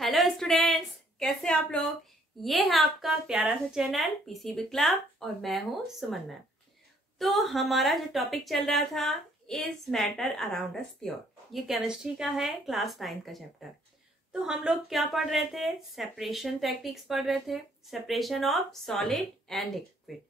Hello students, कैसे आप लोग। ये है आपका प्यारा सा चैनल पीसीबी क्लब और मैं हूँ सुमन मैम। तो हमारा जो टॉपिक चल रहा था is matter around us pure, ये केमिस्ट्री का है, क्लास 9 का चैप्टर। तो हम लोग क्या पढ़ रहे थे, सेपरेशन टेक्निक्स पढ़ रहे थे, separation of solid and liquid.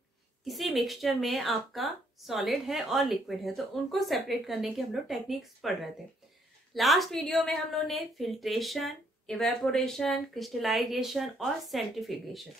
किसी मिक्सचर में आपका सॉलिड है और लिक्विड है तो उनको सेपरेट करने की हम लोग टेक्निक्स पढ़ रहे थे। लास्ट वीडियो में हम लोग ने फिल्ट्रेशन, इवेपोरेशन, क्रिस्टलाइजेशन और सेंट्रीफ्यूगेशन,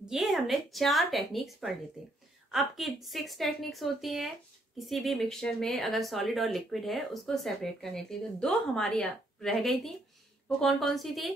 ये हमने 4 टेक्निक्स पढ़ ली थी। आपकी 6 टेक्निक्स होती हैं किसी भी मिक्सचर में अगर सॉलिड और लिक्विड है उसको सेपरेट करने के लिए। तो 2 हमारी रह गई थी, वो कौन कौन सी थी।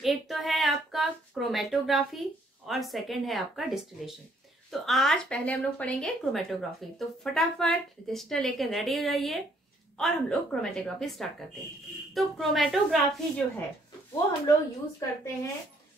एक तो है आपका क्रोमेटोग्राफी और सेकंड है आपका डिस्टिलेशन। तो आज पहले हम लोग पढ़ेंगे क्रोमेटोग्राफी। तो फटाफट रजिस्टर लेकर रेडी हो जाइए और हम लोग क्रोमेटोग्राफी स्टार्ट करते हैं। तो क्रोमेटोग्राफी जो है वो हम लोग यूज करते हैं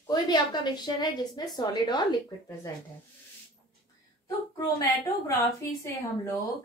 कोई भी आपका मिक्सचर है जिसमें सॉलिड और लिक्विड प्रेजेंट है। तो क्रोमेटोग्राफी से हम लोग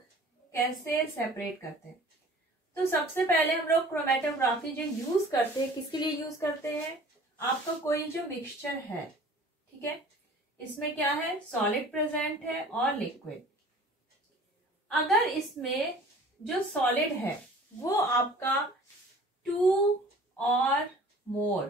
कैसे सेपरेट करते हैं। तो सबसे पहले हम लोग क्रोमेटोग्राफी जो यूज करते हैं किसके लिए यूज करते हैं, आपका कोई जो मिक्सचर है, ठीक है, इसमें क्या है, सॉलिड प्रेजेंट है और लिक्विड। अगर इसमें जो सॉलिड है वो आपका 2 और मोर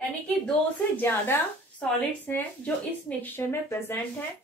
यानी कि 2 से ज्यादा सॉलिड्स हैं जो इस मिक्सचर में प्रेजेंट है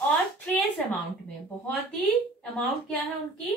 और ट्रेस अमाउंट में, बहुत ही अमाउंट क्या है उनकी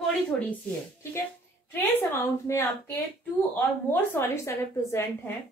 थोड़ी थोड़ी सी है, ठीक है। ट्रेस अमाउंट में आपके 2 और मोर सॉलिड्स अगर प्रेजेंट हैं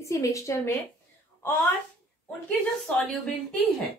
किसी मिक्सचर में और उनकी जो सॉल्युबिलिटी है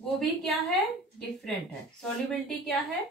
वो भी क्या है, डिफरेंट है। सॉल्युबिलिटी क्या है,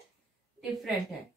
डिफरेंट है।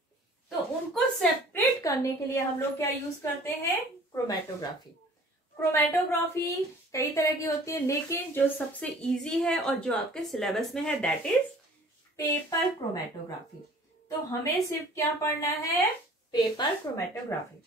तो उनको सेपरेट करने के लिए हम लोग क्या यूज करते हैं, क्रोमेटोग्राफी। क्रोमेटोग्राफी कई तरह की होती है लेकिन जो सबसे इजी है और जो आपके सिलेबस में है दैट इज पेपर क्रोमेटोग्राफी। तो हमें सिर्फ क्या पढ़ना है, पेपर क्रोमेटोग्राफी।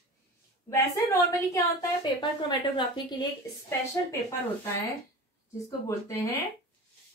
वैसे नॉर्मली क्या होता है, पेपर क्रोमेटोग्राफी के लिए एक स्पेशल पेपर होता है जिसको बोलते हैं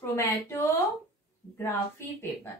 क्रोमेटोग्राफी पेपर,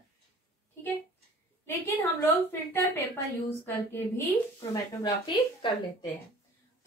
ठीक है। लेकिन हम लोग फिल्टर पेपर यूज करके भी क्रोमेटोग्राफी कर लेते हैं।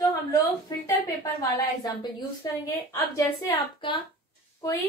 तो हम लोग फिल्टर पेपर वाला एग्जांपल यूज करेंगे। अब जैसे आपका कोई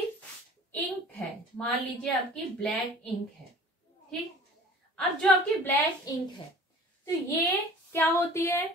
इंक है, मान लीजिए आपकी ब्लैक इंक है, ठीक। अब जो आपकी ब्लैक इंक है तो ये क्या होती है,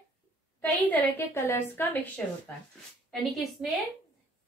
कई तरह के कलर्स का मिक्सचर होता है, यानी कि इसमें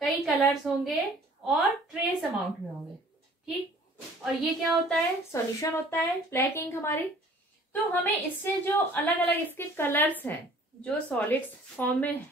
कई कलर्स होंगे और ट्रेस अमाउंट में होंगे, ठीक। और ये क्या होता है, सॉल्यूशन होता है ब्लैक इंक हमारी। तो हमें इससे जो अलग अलग इसके कलर्स हैं जो सॉलिड फॉर्म में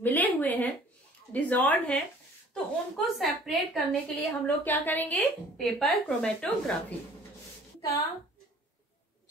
मिले हुए हैं, डिसॉल्व हैं, तो उनको सेपरेट करने के लिए हम लोग क्या करेंगे, पेपर क्रोमेटोग्राफी का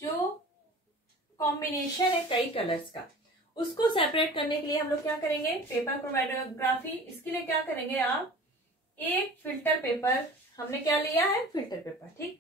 जो कॉम्बिनेशन है कई कलर्स का उसको सेपरेट करने के लिए हम लोग क्या करेंगे, पेपर क्रोमेटोग्राफी। इसके लिए क्या करेंगे, आप एक फिल्टर पेपर, हमने क्या लिया है, फिल्टर पेपर, ठीक।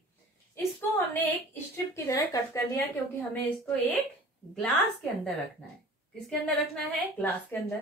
इसको हमने एक स्ट्रिप की तरह कट कर लिया क्योंकि हमें इसको एक ग्लास के अंदर रखना है। किसके अंदर रखना है, ग्लास के अंदर।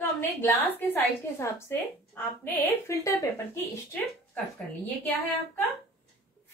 तो हमने ग्लास के साइज के हिसाब से आपने एक फिल्टर पेपर की स्ट्रिप कट कर ली। ये क्या है आपका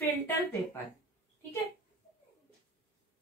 फिल्टर पेपर, ठीक है।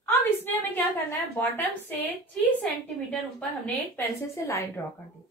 अब इसमें हमें क्या करना है, बॉटम से 3 सेंटीमीटर ऊपर हमने एक पेंसिल से लाइन ड्रॉ कर दी।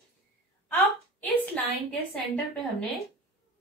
अब इस लाइन के सेंटर पे हमने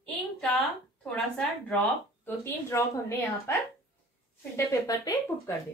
इंक का थोड़ा सा ड्रॉप, 2-3 ड्रॉप हमने यहाँ पर फिल्टर पेपर पे पुट कर दे।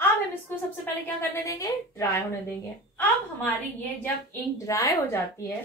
अब हम इसको सबसे पहले क्या करने देंगे, ड्राई होने देंगे। अब हमारी ये जब इंक ड्राई हो जाती है,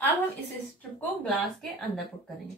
अब हम इस स्ट्रिप को ग्लास के अंदर पुट करेंगे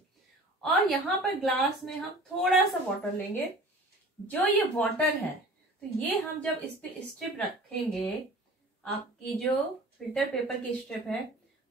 और यहाँ पर ग्लास में हम थोड़ा सा वाटर लेंगे। जो ये वाटर है तो ये हम जब इस पे स्ट्रिप रखेंगे, आपकी जो फिल्टर पेपर की स्ट्रिप है,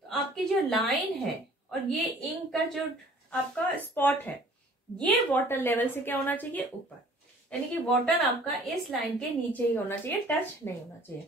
तो आपकी जो लाइन है और ये इंक का जो आपका स्पॉट है ये वाटर लेवल से क्या होना चाहिए, ऊपर, यानी कि वाटर आपका इस लाइन के नीचे ही होना चाहिए, टच नहीं होना चाहिए।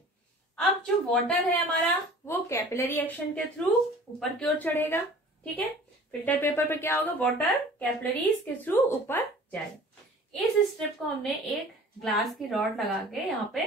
अब जो वाटर है हमारा वो कैपिलरी एक्शन के थ्रू ऊपर की ओर चढ़ेगा, ठीक है। फिल्टर पेपर पे क्या होगा, वाटर कैपिलरीज के थ्रू ऊपर जाएगा। इस स्ट्रिप को हमने एक ग्लास की रॉड लगा के यहाँ पे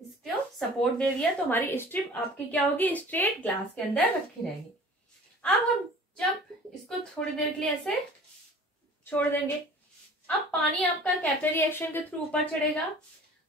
इसको सपोर्ट दे दिया तो हमारी स्ट्रिप आपकी क्या होगी, स्ट्रेट ग्लास के अंदर रखी रहेगी। अब हम जब इसको थोड़ी देर के लिए ऐसे छोड़ देंगे, अब पानी आपका कैपिलरी एक्शन के थ्रू ऊपर चढ़ेगा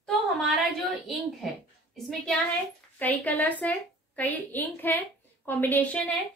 तो हमारा जो इंक है इसमें क्या है, कई कलर्स है, कई इंक है, कॉम्बिनेशन है,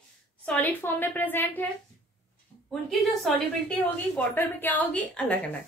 सॉलिड फॉर्म में प्रेजेंट है, उनकी जो सॉल्युबिलिटी होगी वाटर में क्या होगी, अलग अलग।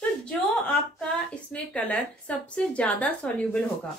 तो जो आपका इसमें कलर सबसे ज्यादा सॉल्युबल होगा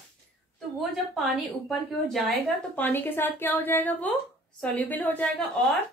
तो वो जब पानी ऊपर की ओर जाएगा तो पानी के साथ क्या हो जाएगा, वो सॉल्युबल हो जाएगा और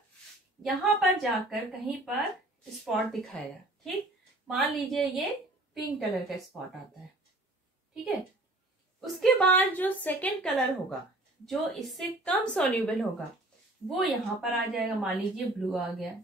यहाँ पर जाकर कहीं पर स्पॉट दिखाएगा। ठीक, मान लीजिए ये पिंक कलर का स्पॉट आता है। ठीक है, उसके बाद जो सेकेंड कलर होगा जो इससे कम सॉल्युबल होगा वो यहाँ पर आ जाएगा, मान लीजिए ब्लू आ गया।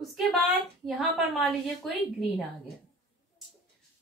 उसके बाद यहाँ पर मान लीजिए कोई ग्रीन आ गया।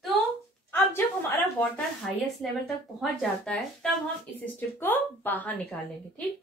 तो अब जब हमारा वाटर हाईएस्ट लेवल तक पहुंच जाता है तब हम इस स्ट्रिप को बाहर निकालेंगे। ठीक,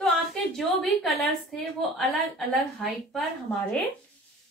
तो आपके जो भी कलर्स थे वो अलग अलग हाइट पर हमारे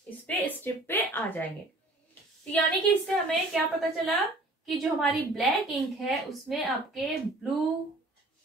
इस पे स्ट्रिप पे आ जाएंगे। तो यानी कि इससे हमें क्या पता चला कि जो हमारी ब्लैक इंक है उसमें आपके ब्लू,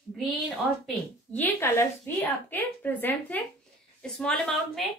ग्रीन और पिंक ये कलर्स भी आपके प्रेजेंट थे स्मॉल अमाउंट में,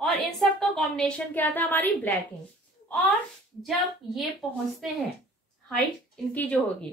और इन सब का कॉम्बिनेशन क्या था, हमारी ब्लैक इंक। और जब ये पहुंचते हैं हाइट इनकी जो होगी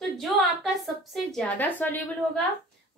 तो जो आपका सबसे ज्यादा सॉल्युबल होगा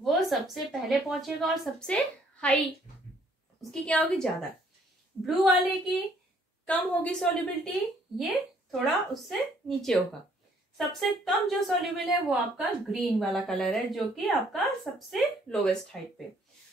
वो सबसे पहले पहुंचेगा और सबसे हाई उसकी क्या होगी, ज्यादा। ब्लू वाले की कम होगी सॉल्युबिलिटी, ये थोड़ा उससे नीचे होगा। सबसे कम जो सॉल्युबल है वो आपका ग्रीन वाला कलर है जो कि आपका सबसे लोवेस्ट हाइट पे।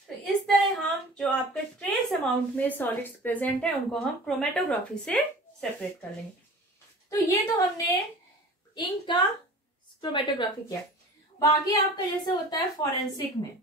तो इस तरह हम जो आपके ट्रेस अमाउंट में सॉलिड्स प्रेजेंट है उनको हम क्रोमेटोग्राफी से सेपरेट कर लेंगे। तो ये तो हमने इंक का क्रोमेटोग्राफी किया। बाकी आपका जैसे होता है फॉरेंसिक में,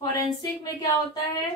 फॉरेंसिक में क्या होता है,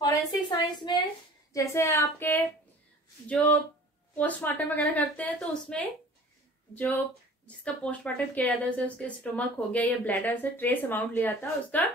फॉरेंसिक साइंस में जैसे आपके जो पोस्टमार्टम वगैरह करते हैं तो उसमें जो जिसका पोस्टमार्टम किया जाता है उसे उसके स्टोमक हो गया या ब्लैडर से ट्रेस अमाउंट लिया जाता है, उसका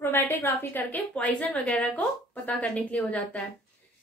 क्रोमेटोग्राफी करके पॉइजन वगैरह को पता करने के लिए हो जाता है।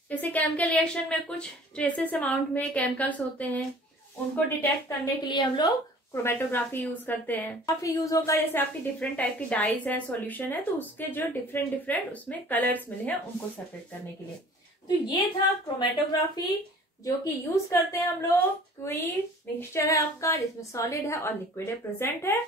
जैसे केमिकल रिएक्शन में कुछ ट्रेसेस अमाउंट में केमिकल्स होते हैं उनको डिटेक्ट करने के लिए हम लोग क्रोमेटोग्राफी यूज करते हैं। काफी यूज होगा जैसे आपकी डिफरेंट टाइप की डाइज है, सॉल्यूशन है, तो उसके जो डिफरेंट उसमें कलर्स मिले हैं उनको सेपरेट करने के लिए। तो ये था क्रोमेटोग्राफी जो कि यूज करते हैं हम लोग। कोई मिक्सचर है आपका जिसमें सॉलिड है और लिक्विड है प्रेजेंट है,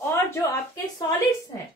और जो आपके सॉलिड्स हैं,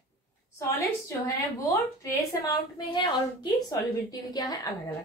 सॉलिड्स जो है वो ट्रेस अमाउंट में है और उनकी सॉल्युबिलिटी भी क्या है, अलग अलग।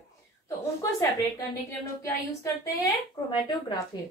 तो उनको सेपरेट करने के लिए हम लोग क्या यूज करते हैं, क्रोमेटोग्राफी।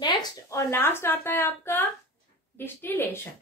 नेक्स्ट और लास्ट आता है आपका डिस्टिलेशन।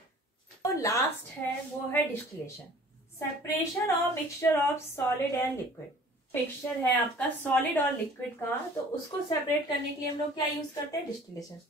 और लास्ट है वो है distillation, separation of mixture of solid and liquid. Mixture है आपका सॉलिड और लिक्विड का, तो उसको सेपरेट करने के लिए हम लोग क्या यूज करते हैं, डिस्टिलेशन।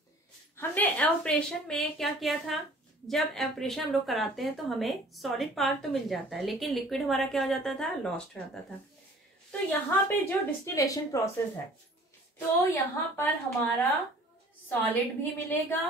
हमने एवापोरेशन में क्या किया था, जब एवापोरेशन हम लोग कराते हैं तो हमें सॉलिड पार्ट तो मिल जाता है लेकिन लिक्विड हमारा क्या हो जाता था, लॉस्ट हो जाता था। तो यहाँ पे जो डिस्टिलेशन प्रोसेस है तो यहाँ पर हमारा सॉलिड भी मिलेगा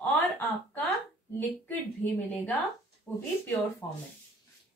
और आपका लिक्विड भी मिलेगा, वो भी प्योर फॉर्म में।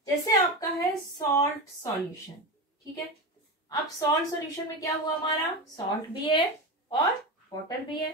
जैसे आपका है सॉल्ट सॉल्यूशन, ठीक है। अब सॉल्ट सॉल्यूशन में क्या हुआ, हमारा सॉल्ट भी है और वाटर भी है।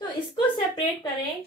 तो इसको सेपरेट करें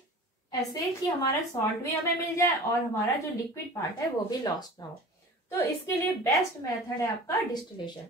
ऐसे कि हमारा सॉल्ट भी हमें मिल जाए और हमारा जो लिक्विड पार्ट है वो भी लॉस्ट ना हो। तो इसके लिए बेस्ट मेथड है आपका डिस्टिलेशन।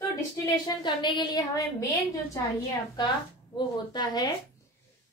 तो डिस्टिलेशन करने के लिए हमें मेन जो चाहिए आपका वो होता है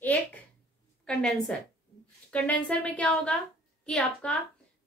एक कंडेंसर। कंडेंसर में क्या होगा कि आपका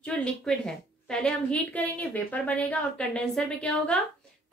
जो लिक्विड है पहले हम हीट करेंगे, वेपर बनेगा, और कंडेंसर में क्या होगा,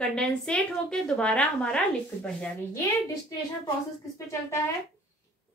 कंडेंसेट होकर दोबारा हमारा लिक्विड बन जाएगा। ये डिस्टिलेशन प्रोसेस किस पे चलता है,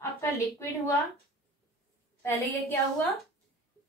आपका लिक्विड हुआ, पहले ये क्या हुआ,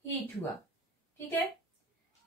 हीट हुआ, ठीक है।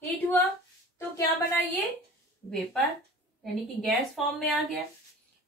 हीट हुआ तो क्या बना, ये वेपर यानी कि गैस फॉर्म में आ गया।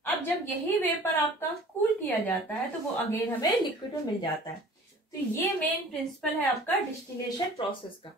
अब जब यही वेपर आपका कूल किया जाता है तो वो अगेन हमें लिक्विड में मिल जाता है। तो ये मेन प्रिंसिपल है आपका डिस्टिलेशन प्रोसेस का।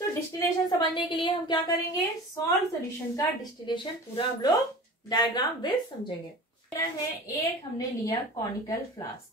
तो डिस्टिलेशन समझने के लिए हम क्या करेंगे, सॉल्ट सॉल्यूशन का डिस्टिलेशन पूरा हम लोग डायग्राम में समझेंगे। है एक हमने लिया कॉनिकल फ्लास्क,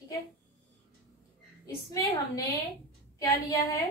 ठीक है। इसमें हमने क्या लिया है,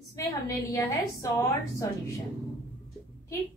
इसमें हमने लिया है सॉल्ट सॉल्यूशन, ठीक।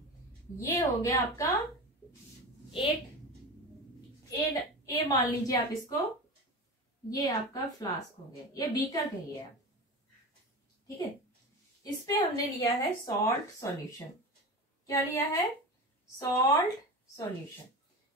ये हो गया आपका एक ए मान लीजिए आप इसको, ये आपका फ्लास्क हो गया, ये बीकर कहिए आप, ठीक है। इस पे हमने लिया है सॉल्ट सॉल्यूशन। क्या लिया है, सॉल्ट सॉल्यूशन।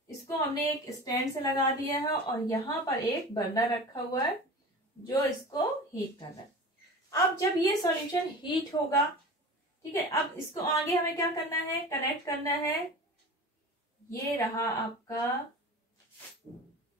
इसको हमने एक स्टैंड से लगा दिया है और यहाँ पर एक बर्नर रखा हुआ है जो इसको हीट कर रहा है। अब जब ये सॉल्यूशन हीट होगा, ठीक है, अब इसको आगे हमें क्या करना है, कनेक्ट करना है। ये रहा आपका,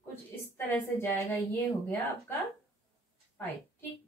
कुछ इस तरह से जाएगा, ये हो गया आपका पाइप। ठीक,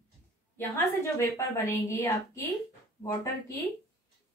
यहां से जो वेपर बनेगी आपकी वाटर की,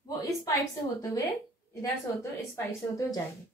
वो इस पाइप से होते हुए, इधर से होते हुए, इस पाइप से होते हुए जाएगी।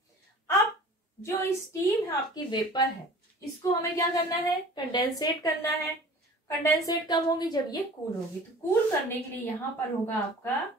अब जो स्टीम है आपकी, वेपर है, इसको हमें क्या करना है, कंडेंसेट करना है। कंडेंसेट कब होगी, जब ये कूल होगी। तो कूल करने के लिए यहाँ पर होगा आपका,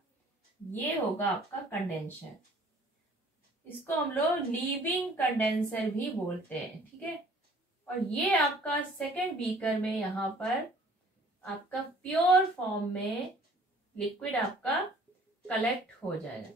ये होगा आपका कंडेंसर। इसको हम लोग लीविंग कंडेंसर भी बोलते हैं, ठीक है। और ये आपका सेकेंड बीकर में यहाँ पर आपका प्योर फॉर्म में लिक्विड आपका कलेक्ट हो जाएगा।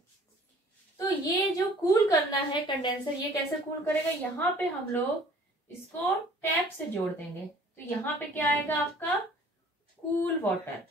तो ये जो कूल करना है कंडेंसर, ये कैसे कूल करेगा, यहाँ पे हम लोग इसको टैप से जोड़ देंगे। तो यहाँ पे क्या आएगा आपका, कूल वाटर,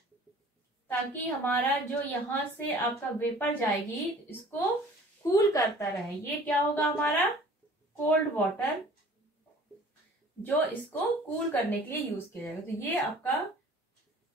ताकि हमारा जो यहाँ से आपका वेपर जाएगी इसको कूल करता रहे। ये क्या होगा हमारा, कोल्ड वाटर, जो इसको कूल करने के लिए यूज किया जाएगा। तो ये आपका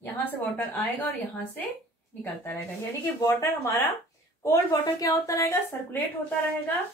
यहाँ से वाटर आएगा और यहाँ से निकलता रहेगा, यानी कि वाटर हमारा, कोल्ड वाटर क्या होता रहेगा, सर्कुलेट होता रहेगा,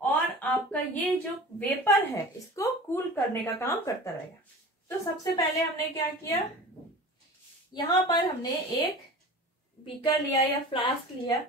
और आपका ये जो वेपर है इसको कूल करने का काम करता रहेगा। तो सबसे पहले हमने क्या किया, यहाँ पर हमने एक बीकर लिया या फ्लास्क लिया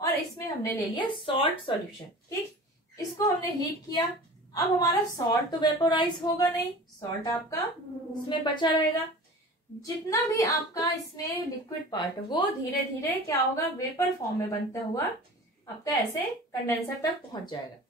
और इसमें हमने ले लिया सॉल्ट सॉल्यूशन। ठीक, इसको हमने हीट किया। अब हमारा सॉल्ट तो वेपोराइज होगा नहीं, सॉल्ट आपका इसमें बचा रहेगा। जितना भी आपका इसमें लिक्विड पार्ट है वो धीरे धीरे क्या होगा, वेपर फॉर्म में बनता हुआ आपका ऐसे कंडेंसर तक पहुंच जाएगा।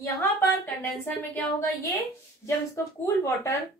यहाँ पर कंडेंसर में क्या होगा, ये जब इसको कूल वाटर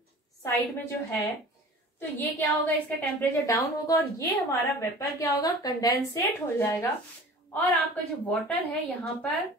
साइड में जो है, तो ये क्या होगा, इसका टेम्परेचर डाउन होगा और ये हमारा वेपर क्या होगा, कंडेंसेट हो जाएगा। और आपका जो वाटर है यहाँ पर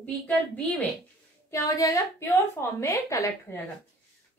बीकर बी में क्या हो जाएगा, प्योर फॉर्म में कलेक्ट हो जाएगा।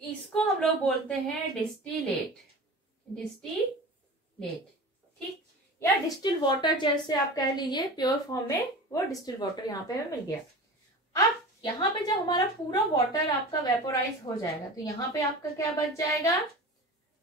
इसको हम लोग बोलते हैं डिस्टिलेट, डिस्टिलेट, ठीक, या डिस्टिल वाटर जैसे आप कह लीजिए, प्योर फॉर्म में वो डिस्टिल वाटर यहाँ पे हमें मिल गया। अब यहाँ पे जब हमारा पूरा वाटर आपका वेपोराइज हो जाएगा तो यहाँ पे आपका क्या बच जाएगा,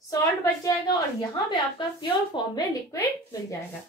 सॉल्ट बच जाएगा, और यहाँ पे आपका प्योर फॉर्म में लिक्विड मिल जाएगा।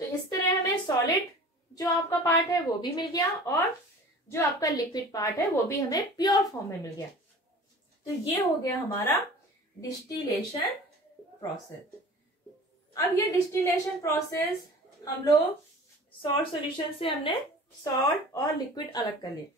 तो इस तरह हमें सॉलिड जो आपका पार्ट है वो भी मिल गया और जो आपका लिक्विड पार्ट है वो भी हमें प्योर फॉर्म में मिल गया। तो ये हो गया हमारा डिस्टिलेशन प्रोसेस। अब ये डिस्टिलेशन प्रोसेस हम लोग सॉल्ट सॉल्यूशन से हमने सॉल्ट और लिक्विड अलग कर लिए।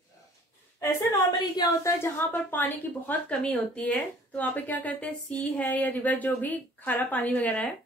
ऐसे नॉर्मली क्या होता है, जहां पर पानी की बहुत कमी होती है तो वहां पे क्या करते हैं, सी है या रिवर, जो भी खारा पानी वगैरह है,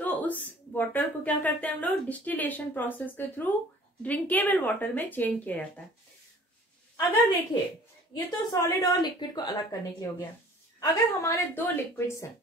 तो उस वाटर को क्या करते हैं हम लोग, डिस्टिलेशन प्रोसेस के थ्रू ड्रिंकेबल वाटर में चेंज किया जाता है। अगर देखिए, ये तो सॉलिड और लिक्विड को अलग करने के लिए हो गया। अगर हमारे दो लिक्विड्स हैं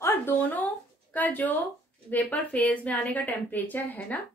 और दोनों का जो वेपर फेज में आने का टेम्परेचर है ना,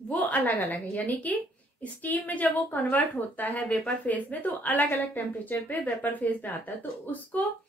वो अलग अलग है, यानी कि स्टीम में जब वो कन्वर्ट होता है वेपर फेज में तो अलग अलग टेम्परेचर पे वेपर फेज में आता है, तो उसको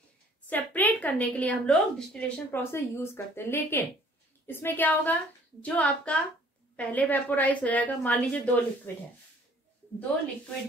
सेपरेट करने के लिए हम लोग डिस्टिलेशन प्रोसेस यूज करते हैं। लेकिन इसमें क्या होगा, जो आपका पहले वेपोराइज हो जाएगा, मान लीजिए दो लिक्विड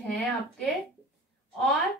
हैं आपके और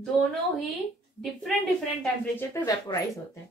दोनों ही डिफरेंट टेम्परेचर पे वेपोराइज होते हैं,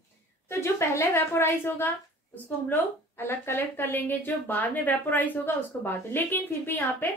तो जो पहले वेपोराइज होगा उसको हम लोग अलग कलेक्ट कर लेंगे, जो बाद में वेपोराइज होगा उसको बाद में। लेकिन फिर भी यहाँ पे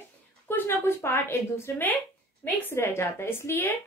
कुछ ना कुछ पार्ट एक दूसरे में मिक्स रह जाता है, इसलिए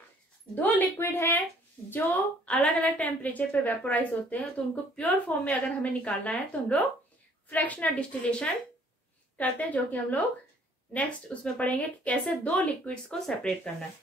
दो लिक्विड हैं जो अलग अलग टेम्परेचर पे वेपोराइज होते हैं, तो उनको प्योर फॉर्म में अगर हमें निकालना है तो हम लोग फ्रैक्शनल डिस्टिलेशन करते हैं, जो कि हम लोग नेक्स्ट उसमें पढ़ेंगे कि कैसे दो लिक्विड्स को सेपरेट करना है।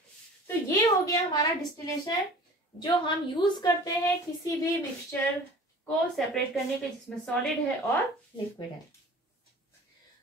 तो ये हो गया हमारा डिस्टिलेशन, जो हम यूज करते हैं किसी भी मिक्सचर को सेपरेट करने के जिसमें सॉलिड है और लिक्विड है।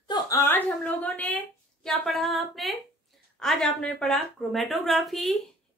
तो आज हम लोगों ने क्या पढ़ा, आज आपने पढ़ा क्रोमेटोग्राफी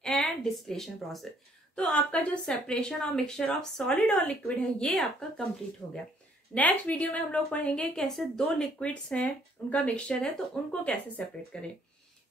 एंड डिस्टिलेशन प्रोसेस। तो आपका जो सेपरेशन और मिक्सचर ऑफ सॉलिड और लिक्विड है ये आपका कंप्लीट हो गया। नेक्स्ट वीडियो में हम लोग पढ़ेंगे कैसे दो लिक्विड्स हैं, उनका मिक्सचर है, तो उनको कैसे सेपरेट करें।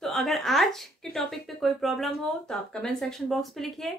तो अगर आज के टॉपिक पे कोई प्रॉब्लम हो तो आप कमेंट सेक्शन बॉक्स पे लिखिए,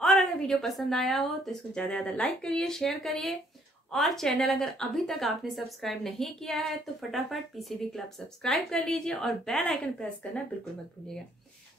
और अगर वीडियो पसंद आया हो तो इसको ज्यादा से ज्यादा लाइक करिए, शेयर करिए, और चैनल अगर अभी तक आपने सब्सक्राइब नहीं किया है तो फटाफट पीसीबी क्लब सब्सक्राइब कर लीजिए और बेल आइकन प्रेस करना बिल्कुल मत भूलिएगा।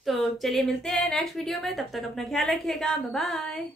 तो चलिए मिलते हैं नेक्स्ट वीडियो में, तब तक अपना ख्याल रखिएगा, बाय बाय।